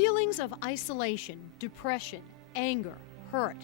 Feelings of isolation, depression, anger, hurt.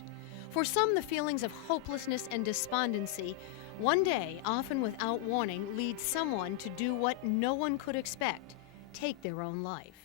For some, the feelings of hopelessness and despondency, one day, often without warning, leads someone to do what no one could expect, take their own life.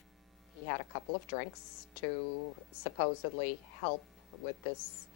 He had a couple of drinks to supposedly help with this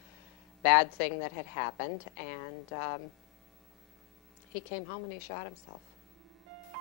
bad thing that had happened, and he came home and he shot himself.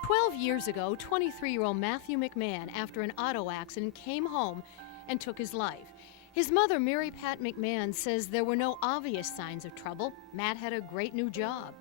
12 years ago, 23-year-old Matthew McMahon, after an auto accident, came home and took his life. His mother, Mary Pat McMahon, says there were no obvious signs of trouble. Matt had a great new job.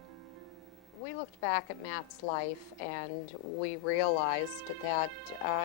We looked back at Matt's life and we realized that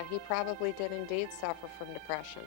he probably did indeed suffer from depression.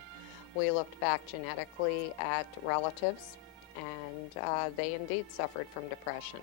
We looked back genetically at relatives, and they indeed suffered from depression.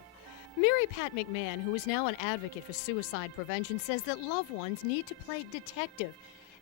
Mary Pat McMahon, who is now an advocate for suicide prevention, says that loved ones need to play detective,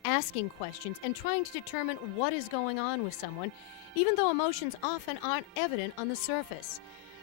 asking questions and trying to determine what is going on with someone, even though emotions often aren't evident on the surface.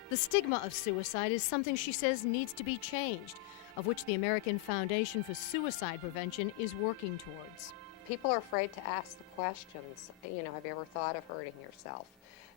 The stigma of suicide is something she says needs to be changed, of which the American Foundation for Suicide Prevention is working towards. People are afraid to ask the questions. You know, have you ever thought of hurting yourself?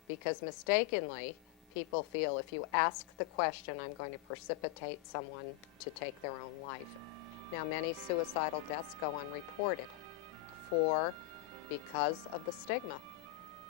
Because mistakenly, people feel if you ask the question, I'm going to precipitate someone to take their own life. Now, many suicidal deaths go unreported because of the stigma,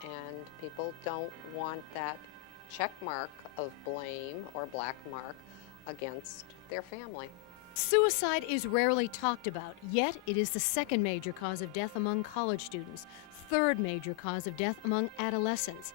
and people don't want that check mark of blame or black mark against their family. Suicide is rarely talked about, yet it is the second major cause of death among college students, third major cause of death among adolescents.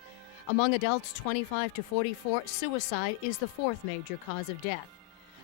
Among adults 25 to 44, suicide is the fourth major cause of death.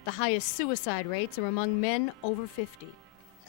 The highest suicide rates are among men over 50.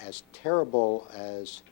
As terrible as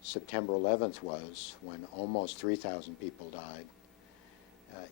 September 11th was, when almost 3,000 people died,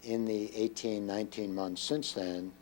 in the 19 months since then,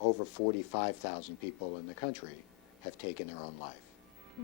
over 45,000 people in the country have taken their own life.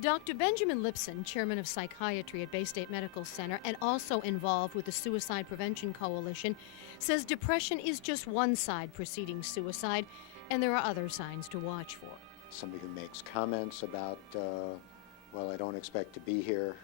Dr. Benjamin Lipson, chairman of psychiatry at Bay State Medical Center and also involved with the Suicide Prevention Coalition, says depression is just one side preceding suicide, and there are other signs to watch for. Somebody who makes comments about, well, I don't expect to be here.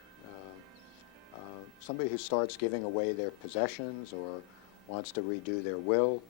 Somebody who starts giving away their possessions or wants to redo their will,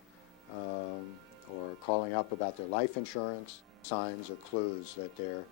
or calling up about their life insurance. Signs or clues that they're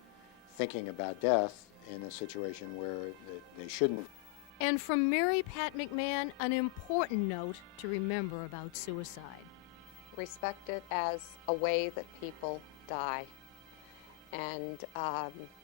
thinking about death in a situation where they shouldn't. And from Mary Pat McMahon, an important note to remember about suicide. Respect it as a way that people die, and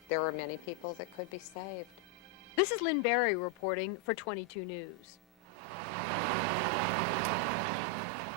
there are many people that could be saved. This is Lynn Berry reporting for 22 News.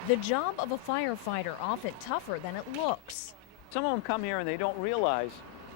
The job of a firefighter often tougher than it looks. Some of them come here and they don't realize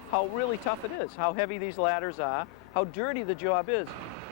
how really tough it is, how heavy these ladders are, how dirty the job is.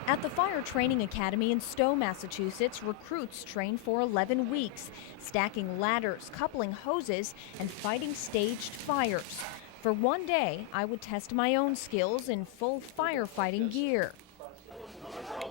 At the Fire Training Academy in Stowe, Massachusetts, recruits train for 11 weeks, stacking ladders, coupling hoses, and fighting staged fires. For one day, I would test my own skills in full firefighting gear.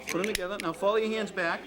Put them together. Now follow your hands back.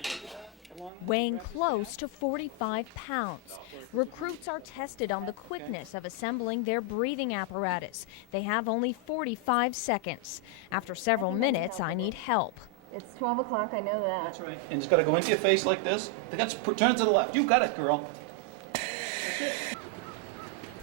Weighing close to 45 pounds. Recruits are tested on the quickness of assembling their breathing apparatus. They have only 45 seconds. After several minutes, I need help. It's 12 o'clock, I know that. That's right. And it's got to go into your face like this. Turn to the left. You got it, girl. That's it.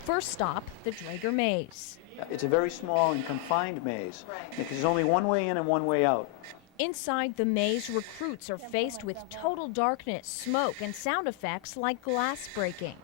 First stop, the Draeger maze. It's a very small and confined maze, because there's only one way in and one way out. Inside the maze, recruits are faced with total darkness, smoke, and sound effects like glass breaking.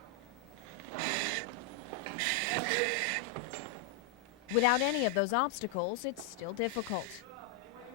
Without any of those obstacles, it's still difficult.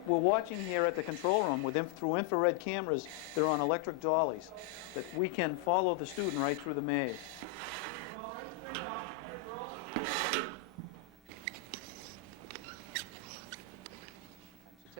We're watching here at the control room through infrared cameras that are on electric dollies, that we can follow the student right through the maze.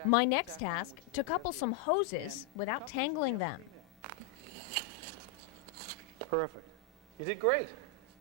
My next task, to couple some hoses without tangling them. Perfect. You did great.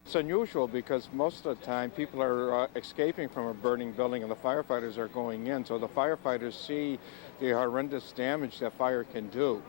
It's unusual because most of the time people are escaping from a burning building and the firefighters are going in, so the firefighters see the horrendous damage that fire can do.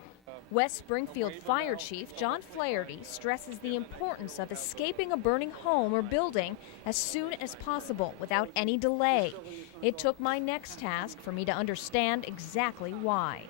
West Springfield Fire Chief John Flaherty stresses the importance of escaping a burning home or building as soon as possible without any delay. It took my next task for me to understand exactly why.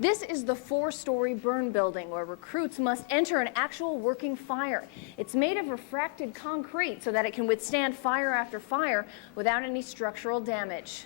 This is the 4-story burn building where recruits must enter an actual working fire. It's made of refracted concrete so that it can withstand fire after fire without any structural damage.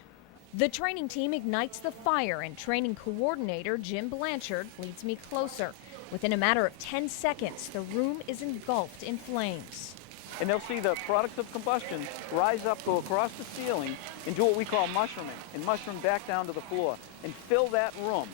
The training team ignites the fire, and training coordinator Jim Blanchard leads me closer. Within a matter of 10 seconds, the room is engulfed in flames. And they'll see the product of combustion rise up, go across the ceiling, and do what we call mushrooming, and mushroom back down to the floor, and fill that room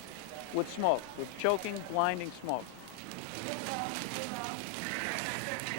with smoke, with choking, blinding smoke.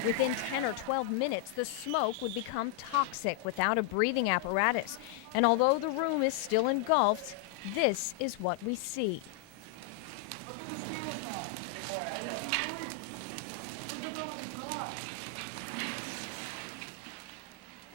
Within 10 or 12 minutes, the smoke would become toxic without a breathing apparatus. And although the room is still engulfed, this is what we see.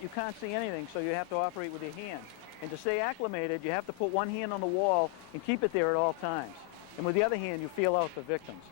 You can't see anything, so you have to operate with your hand. And to stay acclimated, you have to put one hand on the wall and keep it there at all times. And with the other hand, you feel out the victims.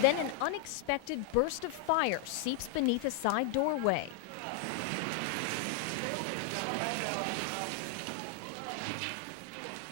Then an unexpected burst of fire seeps beneath a side doorway.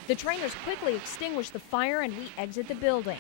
The trainers quickly extinguish the fire and we exit the building.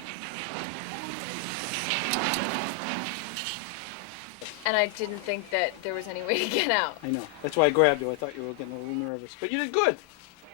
And I didn't think that there was any way to get out. I know. That's why I grabbed you. I thought you were getting a little nervous. But you did good.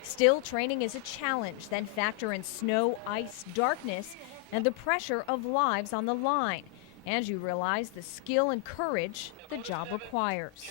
Still, training is a challenge. Then factor in snow, ice, darkness, and the pressure of lives on the line. And you realize the skill and courage the job requires.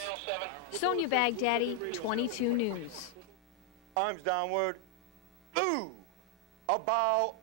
Sonia Baghdadi, 22 News. Arms downward. Ooh, about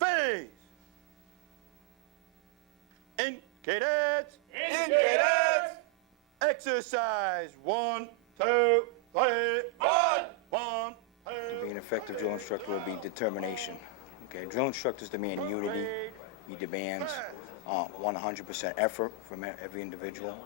face. In cadets. In cadets. Exercise. 1, 2, 3. 1, 2. To be an effective drill instructor will be determination. Okay, drill instructors demand unity. He demands 100% effort from every individual,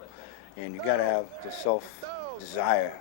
and you got to have the self-desire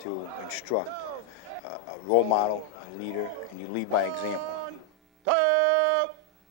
to instruct. A role model, a leader, and you lead by example. 1, 2,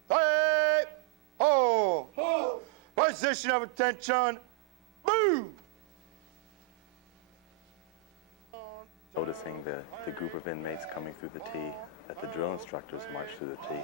3, 4. Position of attention. Move. Noticing the group of inmates coming through the T, that the drill instructors marched through the T.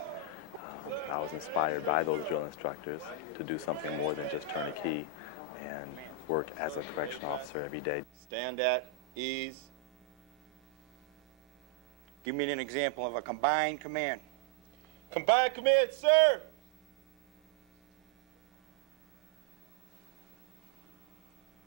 I was inspired by those drill instructors to do something more than just turn a key and work as a correctional officer every day. Stand at ease. Give me an example of a combined command. Combined command, sir.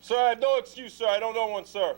Sir, I have no excuse, sir. I don't know one, sir.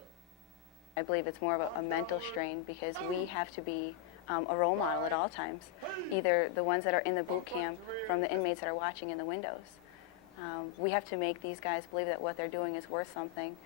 I believe it's more of a mental strain because we have to be a role model at all times, either the ones that are in the boot camp from the inmates that are watching in the windows. We have to make these guys believe that what they're doing is worth something.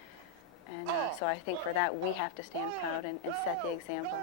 And so I think for that, we have to stand proud and set the example.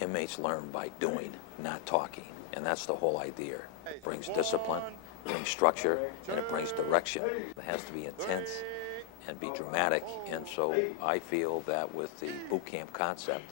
Inmates learn by doing, not talking, and that's the whole idea. It brings discipline, it brings structure, and it brings direction. It has to be intense and be dramatic, and so I feel that with the boot camp concept,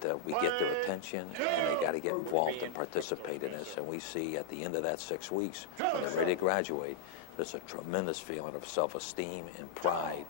that we get their attention and they got to get involved and participate in this. And we see at the end of that 6 weeks, when they're ready to graduate, there's a tremendous feeling of self-esteem and pride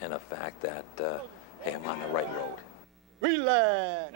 and the fact that, hey, I'm on the right road. Relax.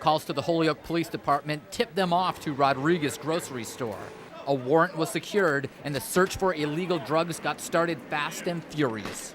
Calls to the Holyoke Police Department tipped them off to Rodriguez grocery store. A warrant was secured and the search for illegal drugs got started fast and furious.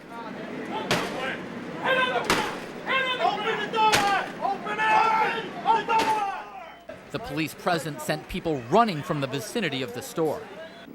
The police present sent people running from the vicinity of the store.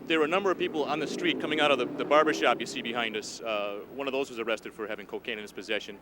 There were a number of people on the street coming out of the barber shop you see behind us. One of those was arrested for having cocaine in his possession.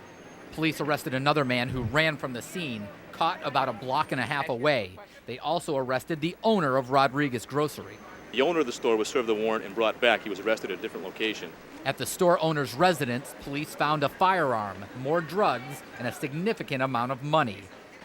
Police arrested another man who ran from the scene, caught about a block and a half away. They also arrested the owner of Rodriguez Grocery. The owner of the store was served the warrant and brought back. He was arrested at a different location. At the store owner's residence, police found a firearm, more drugs, and a significant amount of money.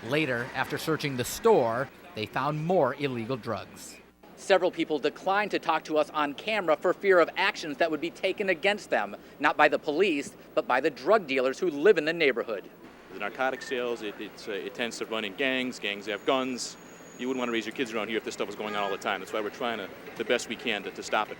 Later, after searching the store, they found more illegal drugs. Several people declined to talk to us on camera for fear of actions that would be taken against them, not by the police, but by the drug dealers who live in the neighborhood. The narcotic sales, it tends to run in gangs. Gangs have guns. You wouldn't want to raise your kids around here if this stuff was going on all the time. That's why we're trying the best we can to stop it.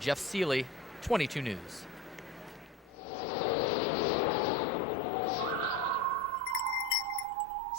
Jeff Seeley, 22 News.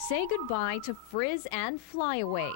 Say goodbye to frizz and flyaways.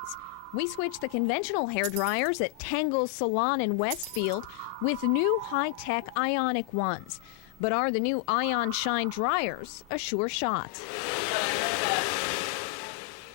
We switched the conventional hair dryers at Tangle's Salon in Westfield with new high-tech ionic ones. But are the new Ion Shine dryers a sure shot?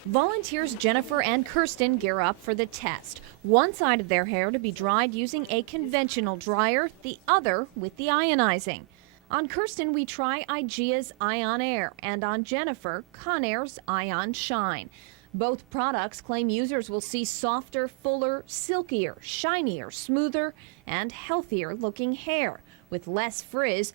Volunteers Jennifer and Kirsten gear up for the test. One side of their hair to be dried using a conventional dryer, the other with the ionizing. On Kirsten, we try IGEA's Ion Air, and on Jennifer, Conair's Ion Shine. Both products claim users will see softer, fuller, silkier, shinier, smoother, and healthier looking hair, with less frizz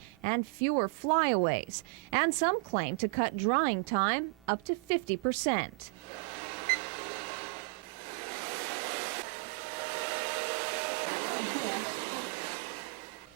and fewer flyaways. And some claim to cut drying time up to 50%.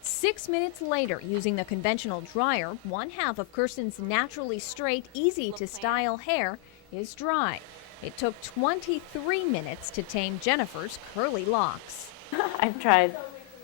Six minutes later, using the conventional dryer, one half of Kirsten's naturally straight, easy-to-style hair is dry. It took 23 minutes to tame Jennifer's curly locks. I've tried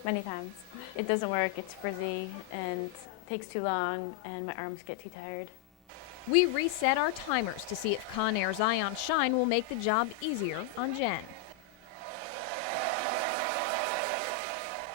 many times. It doesn't work, it's frizzy, and takes too long, and my arms get too tired. We reset our timers to see if Conair's Ion Shine will make the job easier on Jen.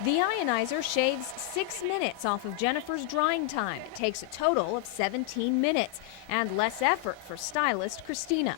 The ionizer shaves 6 minutes off of Jennifer's drying time. It takes a total of 17 minutes and less effort for stylist Christina.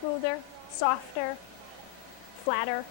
Smoother, softer, flatter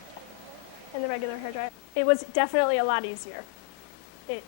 than the regular hairdryer. It was definitely a lot easier. It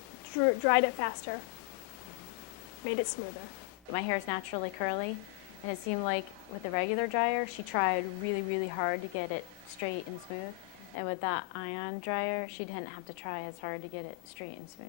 dried it faster, made it smoother. My hair is naturally curly, and it seemed like with the regular dryer, she tried really, really hard to get it straight and smooth. And with that Ion dryer, she didn't have to try as hard to get it straight and smooth.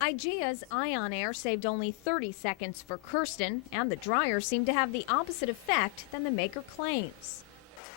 IGEA's Ion Air saved only 30 seconds for Kirsten, and the dryer seemed to have the opposite effect than the maker claims.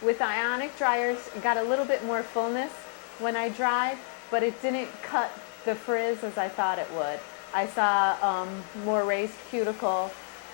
With ionic dryers, it got a little bit more fullness when I dried, but it didn't cut the frizz as I thought it would. I saw more raised cuticle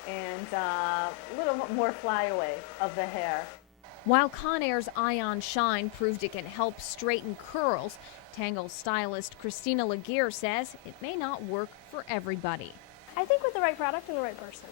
and a little more flyaway of the hair. While Conair's Ion Shine proved it can help straighten curls, Tangle stylist Christina Laguerre says it may not work for everybody. I think with the right product and the right person.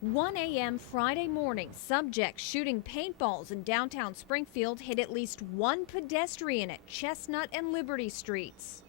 "1 a.m. Friday morning, subjects shooting paintballs in downtown Springfield hit at least one pedestrian at Chestnut and Liberty Streets.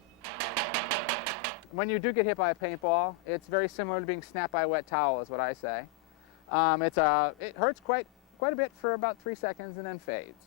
When you do get hit by a paintball, it's very similar to being snapped by a wet towel, is what I say. It hurts quite a bit for about 3 seconds and then fades.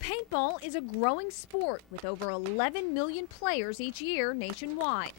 Paintball is a growing sport with over 11 million players each year nationwide.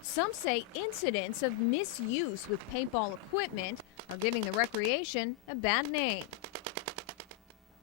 Some say incidents of misuse with paintball equipment are giving the recreation a bad name.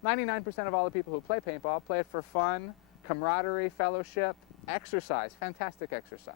99% of all the people who play paintball play it for fun, camaraderie, fellowship, exercise, fantastic exercise.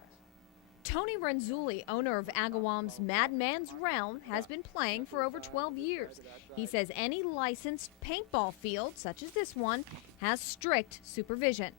Tony Renzulli, owner of Agawam's Madman's Realm, has been playing for over 12 years. He says any licensed paintball field, such as this one, has strict supervision.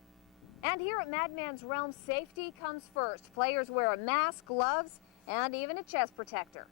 And here at Madman's Realm, safety comes first. Players wear a mask, gloves, and even a chest protector.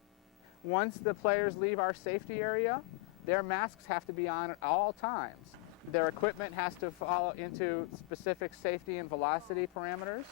Once the players leave our safety area, their masks have to be on at all times. Their equipment has to fall into specific safety and velocity parameters.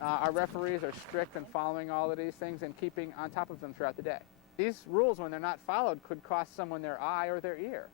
Our referees are strict in following all of these things and keeping on top of them throughout the day. These rules, when they're not followed, could cost someone their eye or their ear.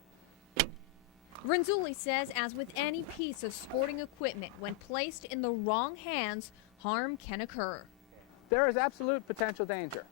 Renzulli says, as with any piece of sporting equipment, when placed in the wrong hands, harm can occur. There is absolute potential danger.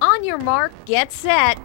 On your mark, get set.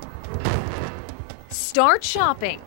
Start shopping.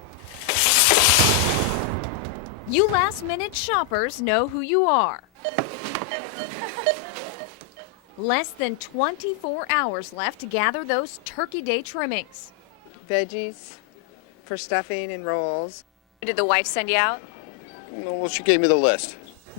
You last-minute shoppers know who you are. Less than 24 hours left to gather those Turkey Day trimmings. Veggies for stuffing and rolls. Did the wife send you out? Well, she gave me the list.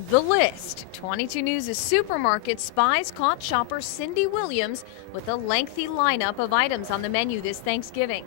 The list. 22 News' supermarket spies caught shopper Cindy Williams with a lengthy lineup of items on the menu this Thanksgiving.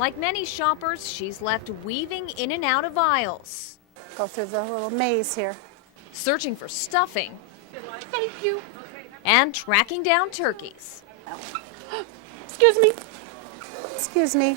Like many shoppers, she's left weaving in and out of aisles. Go through the little maze here. Searching for stuffing. Thank you. And tracking down turkeys. Excuse me. Excuse me.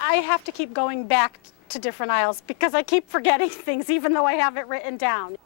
I have to keep going back to different aisles because I keep forgetting things even though I have it written down.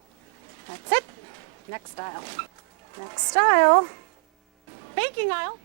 That's it. Next aisle. Next aisle. Baking aisle.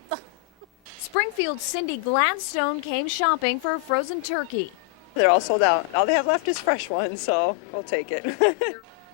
Springfield's Cindy Gladstone came shopping for a frozen turkey. They're all sold out. All they have left is fresh ones, so we'll take it.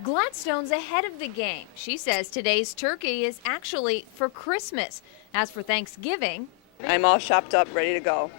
Gladstone's ahead of the game. She says today's turkey is actually for Christmas. As for Thanksgiving, I'm all shopped up, ready to go.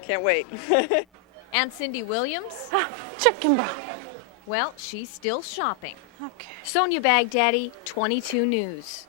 Can't wait. And Cindy Williams? Chicken broth. Well, she's still shopping. Okay. Sonia Baghdadi, 22 News.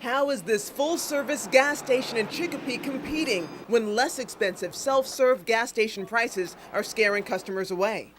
How is this full-service gas station in Chicopee competing when less expensive self-serve gas station prices are scaring customers away?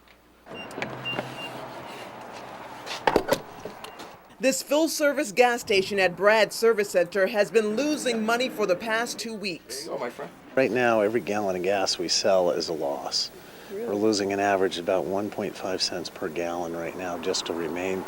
This full-service gas station at Brad's Service Center has been losing money for the past 2 weeks. My friend. Right now, every gallon of gas we sell is a loss. Really? We're losing an average about 1.5 cents per gallon right now just to remain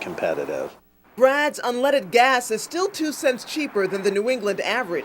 competitive. Brad's unleaded gas is still 2 cents cheaper than the New England average.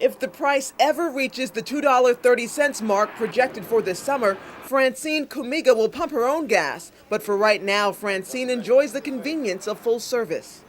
If the price ever reaches the $2.30 mark projected for this summer, Francine Kumiga will pump her own gas. But for right now, Francine enjoys the convenience of full service.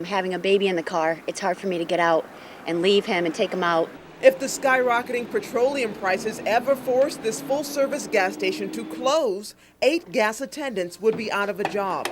I'm having a baby in the car. It's hard for me to get out and leave him and take him out. If the skyrocketing petroleum prices ever forced this full-service gas station to close, 8 gas attendants would be out of a job.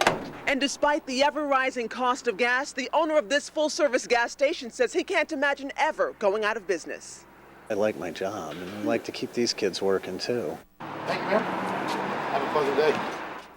And despite the ever-rising cost of gas, the owner of this full-service gas station says he can't imagine ever going out of business. I like my job, and I like to keep these kids working, too. Thank you, ma'am. Have a pleasant day.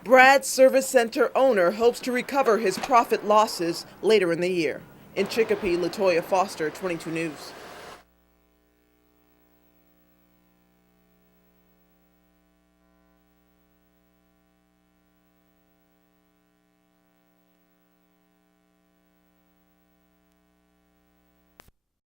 Brad's Service Center owner hopes to recover his profit losses later in the year. In Chicopee, Latoya Foster, 22 News.